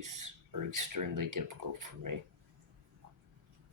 holidays are extremely difficult for me.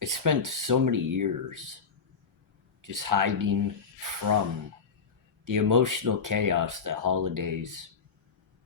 I spent so many years just hiding from the emotional chaos that holidays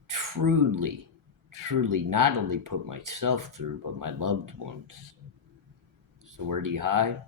truly, truly not only put myself through, but my loved ones. So, where do you hide?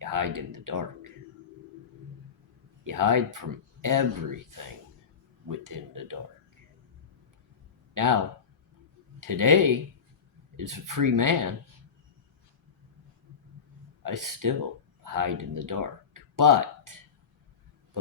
You hide in the dark. You hide from everything within the dark. Now, today, as a free man, I still hide in the dark. But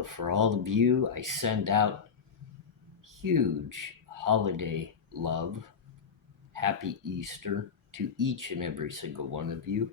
for all of you, I send out huge holiday love. Happy Easter to each and every single one of you.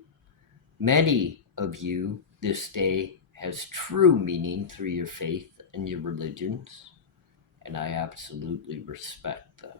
Many of you, this day has true meaning through your faith and your religions, and I absolutely respect that.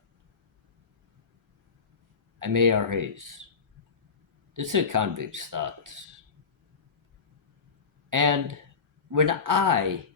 I'm ARHayes. This is Convict's Thoughts. And when I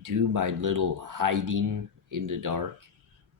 do my little hiding in the dark,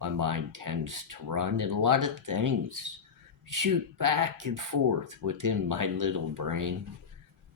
my mind tends to run, and a lot of things shoot back and forth within my little brain.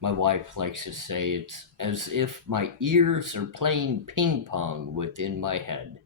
My wife likes to say it's as if my ears are playing ping pong within my head.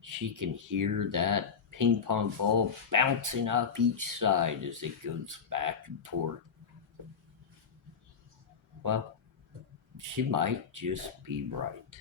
She can hear that ping pong ball bouncing off each side as it goes back and forth. Well, she might just be right.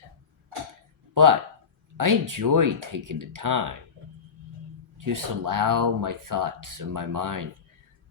But I enjoy taking the time to just allow my thoughts and my mind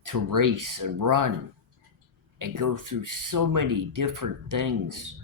to race and run and go through so many different things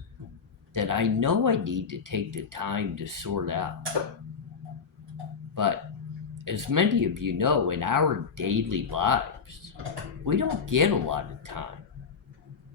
that I know I need to take the time to sort out. But as many of you know, in our daily lives, we don't get a lot of time.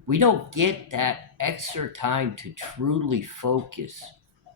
We don't get that extra time to truly focus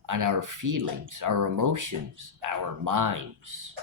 on our feelings, our emotions, our minds.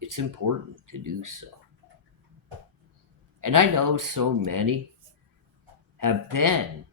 It's important to do so. And I know so many have been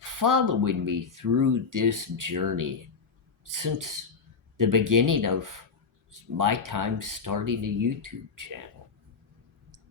following me through this journey since the beginning of my time starting a YouTube channel.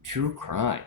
True crime.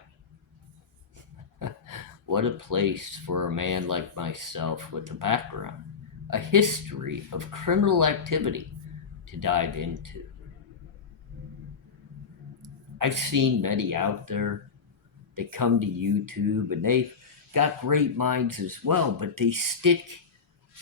What a place for a man like myself with a background, a history of criminal activity to dive into. I've seen many out there that come to YouTube and they've got great minds as well, but they stick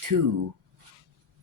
to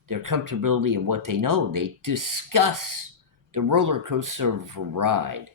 their comfortability and what they know. They discuss the roller coaster of a ride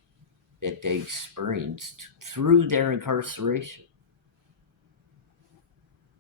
that they experienced through their incarceration.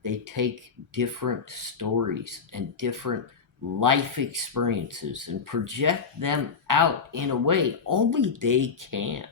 They take different stories and different life experiences and project them out in a way only they can.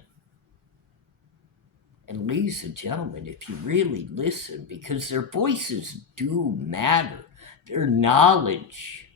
And ladies and gentlemen, if you really listen, because their voices do matter, their knowledge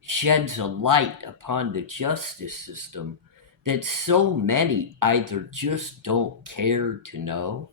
sheds a light upon the justice system that so many either just don't care to know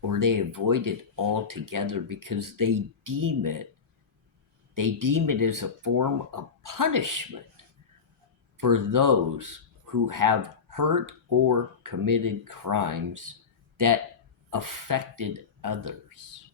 or they avoid it altogether because they deem it as a form of punishment for those who have hurt or committed crimes that affected others.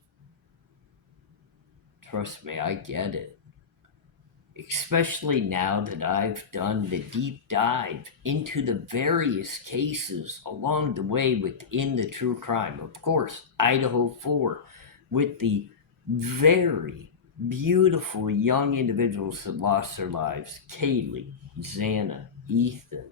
Trust me, I get it. Especially now that I've done the deep dive into the various cases along the way within the true crime. Of course, Idaho 4, with the very beautiful young individuals that lost their lives, Kaylee, Xana, Ethan,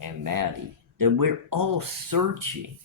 and Maddie, that we're all searching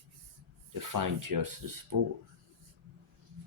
to find justice for.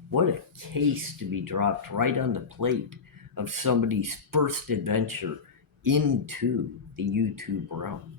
What a case to be dropped right on the plate of somebody's first adventure into the YouTube realm.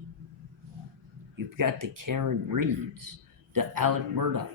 You've got the Karen Reeds, the Alec Murdoch.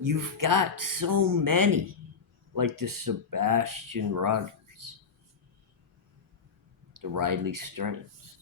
You've got so many, like the Sebastian Rogers, the Riley Strings.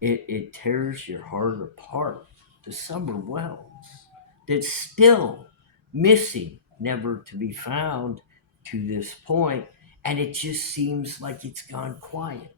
It tears your heart apart. The Summer Wells, that's still missing, never to be found, to this point, and it just seems like it's gone quiet.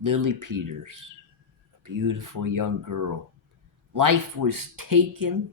Lily Peters, a beautiful young girl. Life was taken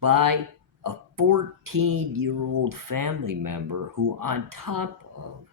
by a 14-year-old family member who, on top of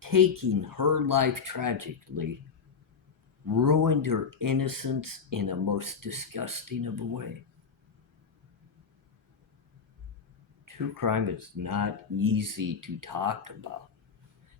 taking her life tragically, ruined her innocence in a most disgusting of a way. True crime is not easy to talk about.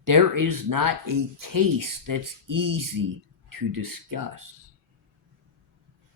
There is not a case that's easy to discuss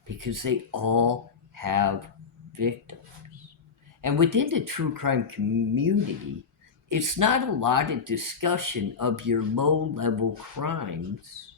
because they all have victims. And within the true crime community, it's not a lot of discussion of your low level crimes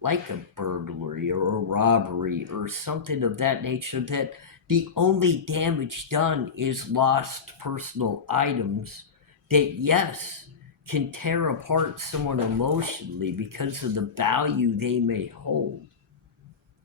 like a burglary or a robbery or something of that nature, that the only damage done is lost personal items that, yes, can tear apart someone emotionally because of the value they may hold,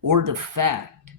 or the fact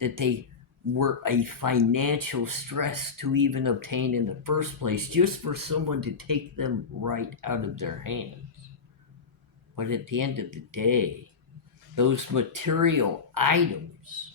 that they were a financial stress to even obtain in the first place, just for someone to take them right out of their hands. But at the end of the day, those material items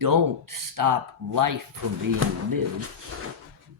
don't stop life from being lived,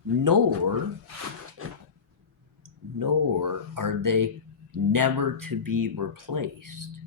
nor are they never to be replaced.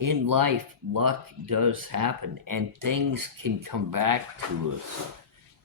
In life, luck does happen, and things can come back to us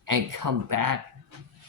and come back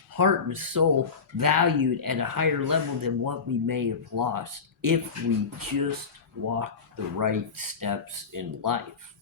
heart and soul valued at a higher level than what we may have lost if we just walk the right steps in life,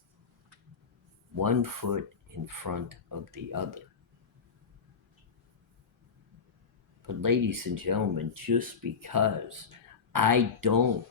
one foot in front of the other. But, ladies and gentlemen, just because I don't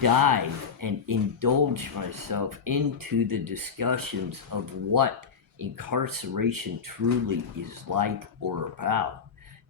dive and indulge myself into the discussions of what incarceration truly is like or about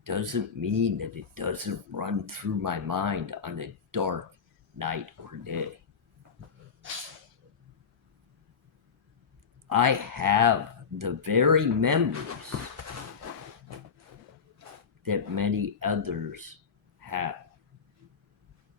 doesn't mean that it doesn't run through my mind on a dark night or day. I have the very memories that many others have.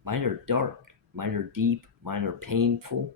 Mine are dark, mine are deep, mine are painful.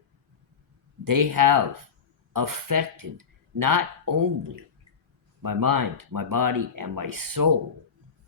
They have affected not only my mind, my body, and my soul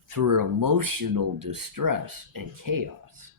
through emotional distress and chaos,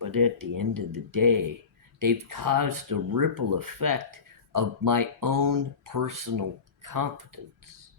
but at the end of the day, they've caused a ripple effect of my own personal confidence.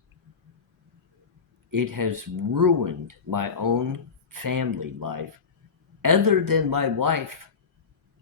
It has ruined my own family life. Other than my wife,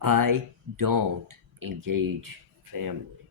I don't engage family.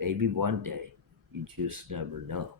Maybe one day, you just never know.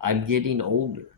I'm getting older.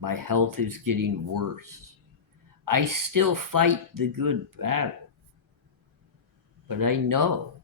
My health is getting worse. I still fight the good battle, but I know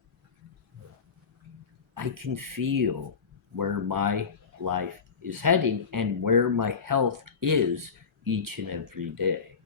I can feel where my life is heading and where my health is each and every day.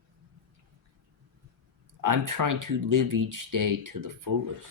I'm trying to live each day to the fullest.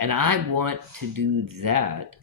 And I want to do that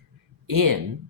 in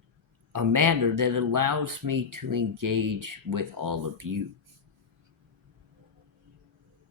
a manner that allows me to engage with all of you.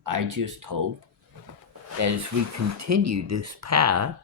I just hope as we continue this path,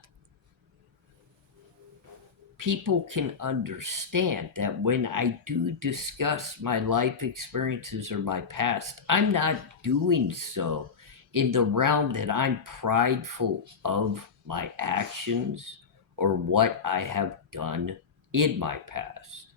people can understand that when I do discuss my life experiences or my past, I'm not doing so in the realm that I'm prideful of my actions or what I have done in my past.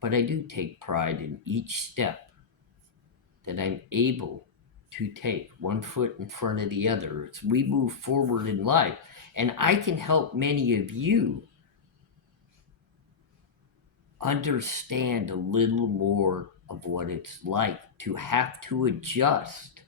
But I do take pride in each step that I'm able to take, one foot in front of the other, as we move forward in life. And I can help many of you understand a little more of what it's like to have to adjust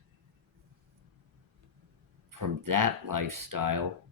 from that lifestyle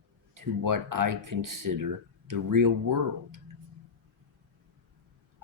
to what I consider the real world.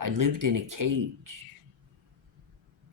I lived in a cage,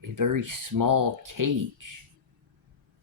a very small cage,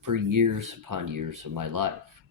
for years upon years of my life.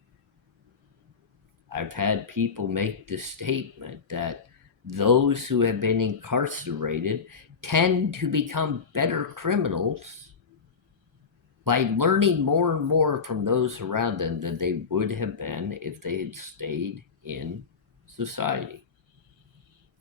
I've had people make the statement that those who have been incarcerated tend to become better criminals by learning more and more from those around them than they would have been if they had stayed in society.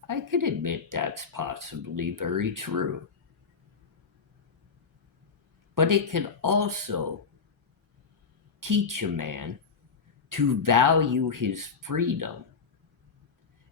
I can admit that's possibly very true. But it can also teach a man to value his freedom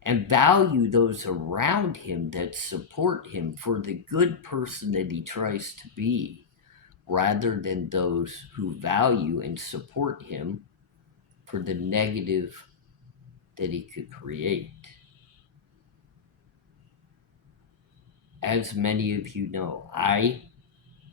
and value those around him that support him for the good person that he tries to be, rather than those who value and support him for the negative that he could create. As many of you know, I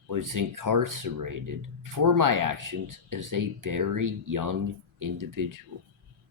was incarcerated for my actions as a very young individual,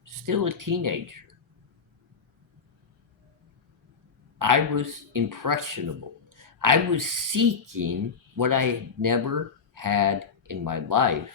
still a teenager. I was impressionable. I was seeking what I had never had in my life,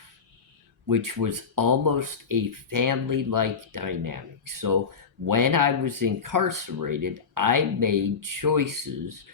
which was almost a family like dynamic. So when I was incarcerated, I made choices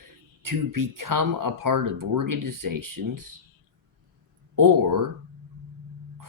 to become a part of organizations or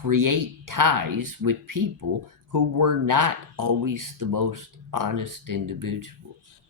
create ties with people who were not always the most honest individuals.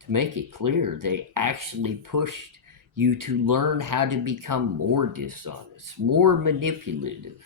To make it clear, they actually pushed you to learn how to become more dishonest, more manipulative,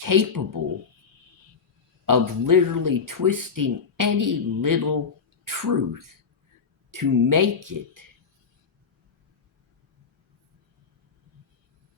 capable of literally twisting any little truth to make it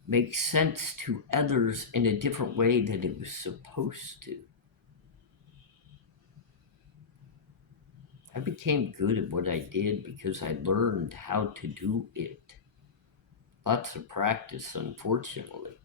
make sense to others in a different way than it was supposed to. I became good at what I did because I learned how to do it. Lots of practice, unfortunately.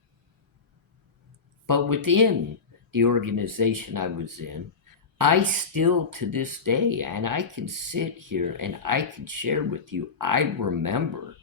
But within the organization I was in, I still to this day, and I can sit here and I can share with you, I remember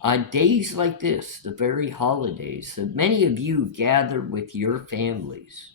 on days like this, the very holidays, that many of you gather with your families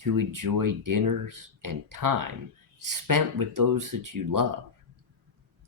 to enjoy dinners and time spent with those that you love.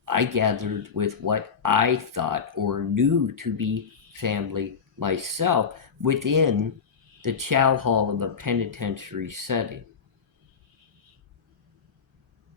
I gathered with what I thought or knew to be family myself within the chow hall of a penitentiary setting.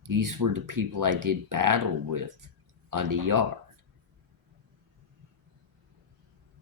These were the people I did battle with on the yard.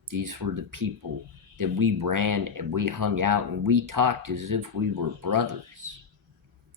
These were the people that we ran and we hung out and we talked as if we were brothers.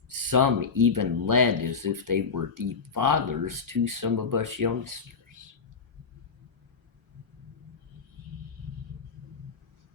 Some even led as if they were the fathers to some of us youngsters.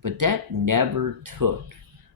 But that never took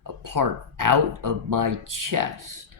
a part out of my chest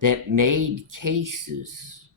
that made cases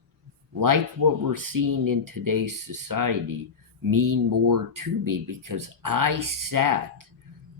like what we're seeing in today's society mean more to me, because I sat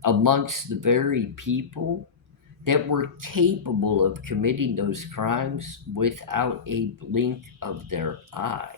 amongst the very people that were capable of committing those crimes without a blink of their eye.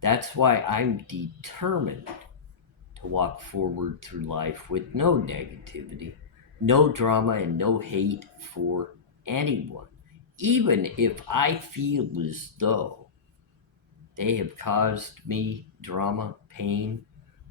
That's why I'm determined to walk forward through life with no negativity, no drama, and no hate for anyone, even if I feel as though they have caused me drama, pain,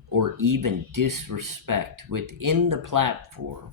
or even disrespect within the platform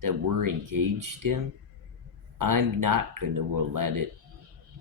that we're engaged in. I'm not going to let it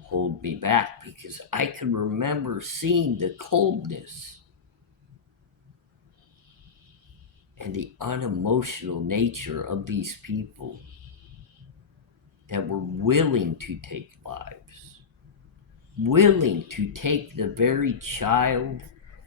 hold me back, because I can remember seeing the coldness and the unemotional nature of these people that were willing to take lives, willing to take the very child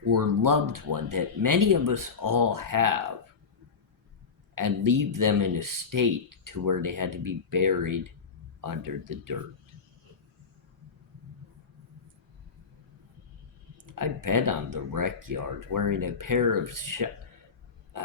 or loved one that many of us all have and leave them in a state to where they had to be buried under the dirt. I bet on the rec yard wearing a pair of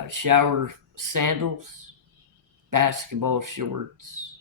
shower sandals, basketball shorts,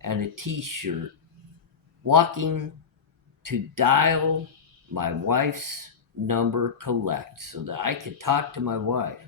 and a t shirt, walking to dial my wife's number collect so that I could talk to my wife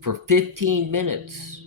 for 15 minutes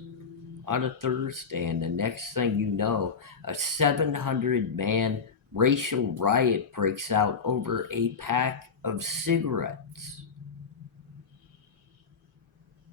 on a Thursday. And the next thing you know, a 700-man racial riot breaks out over a pack of cigarettes.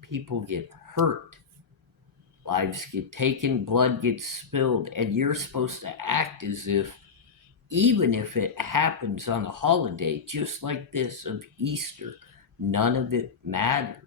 People get hurt, lives get taken, blood gets spilled, and you're supposed to act as if, even if it happens on a holiday just like this of Easter, none of it matters.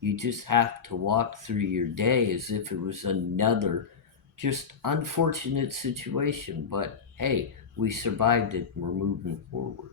You just have to walk through your day as if it was another just unfortunate situation. But hey, we survived it and we're moving forward.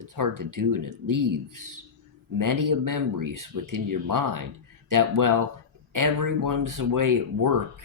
It's hard to do, and it leaves many of memories within your mind that, well, everyone's away at work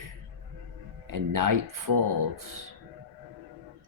and night falls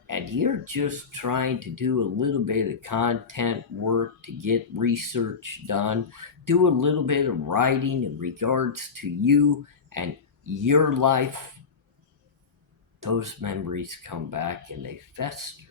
and you're just trying to do a little bit of content work to get research done, do a little bit of writing in regards to you and your life, those memories come back and they fester.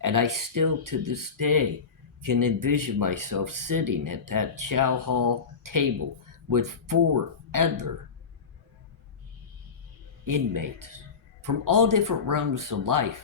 And I still, to this day, can envision myself sitting at that chow hall table with four other inmates from all different realms of life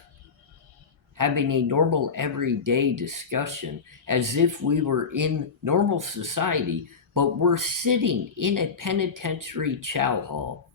having a normal everyday discussion as if we were in normal society, but we're sitting in a penitentiary chow hall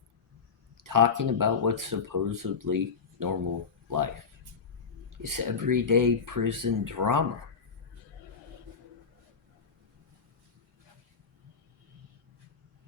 talking about what's supposedly normal life. It's everyday prison drama.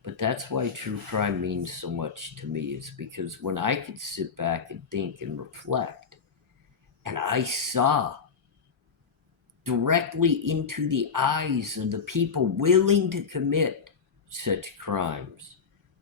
But that's why true crime means so much to me, is because when I could sit back and think and reflect, and I saw directly into the eyes of the people willing to commit such crimes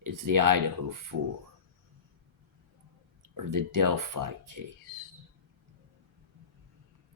as the Idaho Four or the Delphi case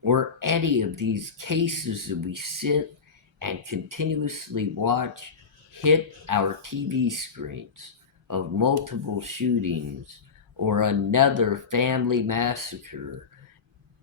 or any of these cases that we sit and continuously watch hit our TV screens of multiple shootings or another family massacre,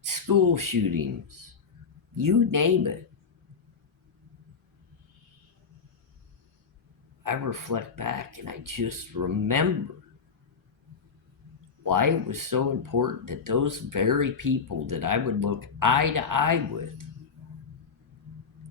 school shootings, you name it. I reflect back and I just remember why it was so important that those very people that I would look eye to eye with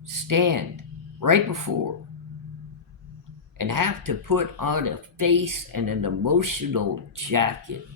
stand right before and have to put on a face and an emotional jacket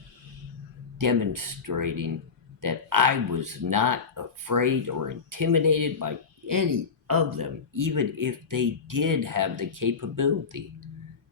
demonstrating that I was not afraid or intimidated by any of them, even if they did have the capability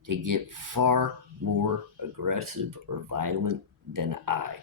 to get far more aggressive or violent than I.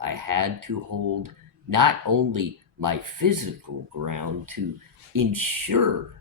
I had to hold not only my physical ground to ensure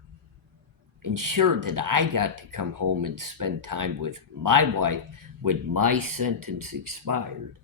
that I got to come home and spend time with my wife when my sentence expired,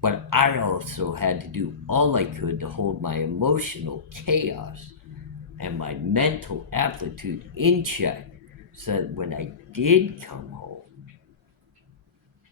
but I also had to do all I could to hold my emotional chaos and my mental aptitude in check so that when I did come home,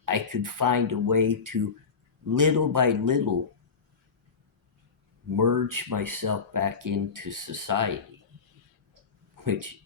I could find a way to little by little merge myself back into society, which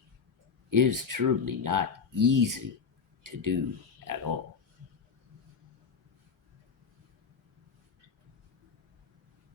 is truly not easy to do at all.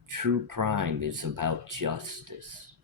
True crime is about justice,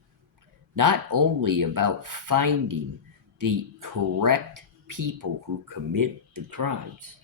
not only about finding the correct people who commit the crimes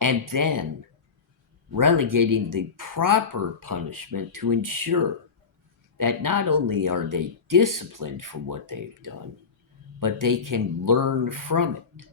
and then relegating the proper punishment to ensure that not only are they disciplined for what they've done, but they can learn from it.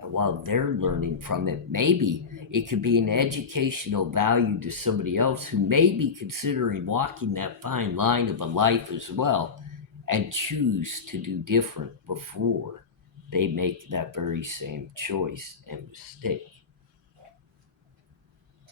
And while they're learning from it, maybe it could be an educational value to somebody else who may be considering walking that fine line of a life as well and choose to do different before they make that very same choice and mistake.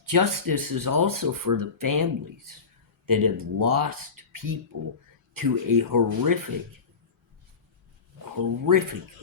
Justice is also for the families that have lost people to a horrific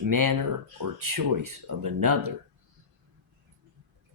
manner or choice of another.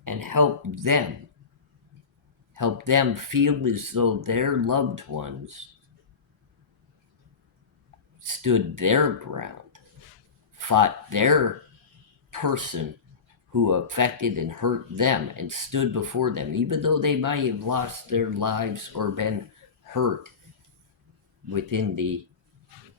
and help them feel as though their loved ones stood their ground, fought their person who affected and hurt them and stood before them, even though they might have lost their lives or been hurt within the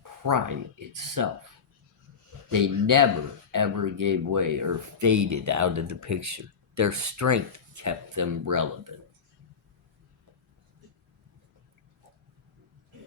crime itself. They never ever gave way or faded out of the picture. Their strength kept them relevant.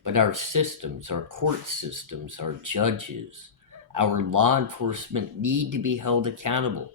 But our systems, our court systems, our judges, our law enforcement need to be held accountable.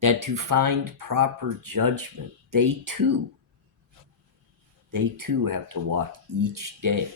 That to find proper judgment, they too have to walk each day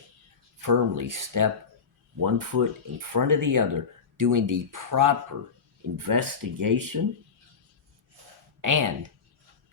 firmly, step one foot in front of the other, doing the proper investigation and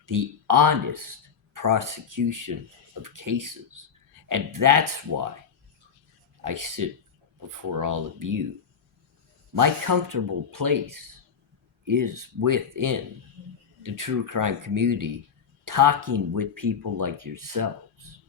the honest prosecution of cases. And that's why I sit before all of you. My comfortable place is within the true crime community, talking with people like yourselves.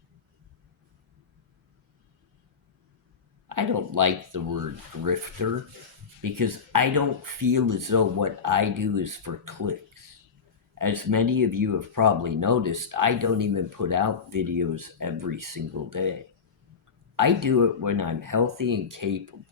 I don't like the word grifter because I don't feel as though what I do is for clicks. As many of you have probably noticed, I don't even put out videos every single day. I do it when I'm healthy and capable.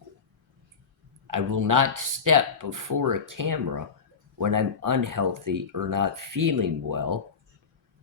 I will not step before a camera when I'm unhealthy or not feeling well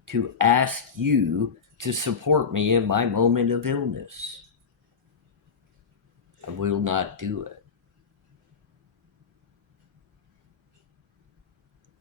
to ask you to support me in my moment of illness. I will not do it.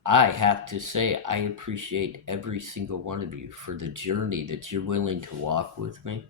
I have to say, I appreciate every single one of you for the journey that you're willing to walk with me.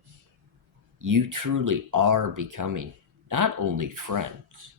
You truly are becoming not only friends,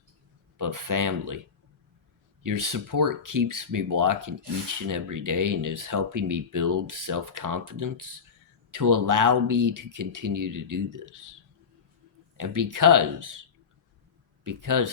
but family. Your support keeps me walking each and every day and is helping me build self confidence to allow me to continue to do this. And because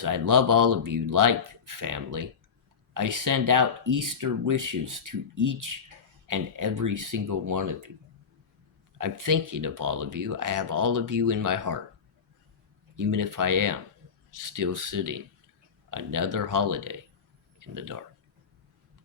I love all of you like family, I send out Easter wishes to each and every single one of you. I'm thinking of all of you. I have all of you in my heart, even if I am still sitting another holiday in the dark.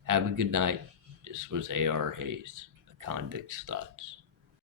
Have a good night. This was ARHayes, A Convict's Thoughts.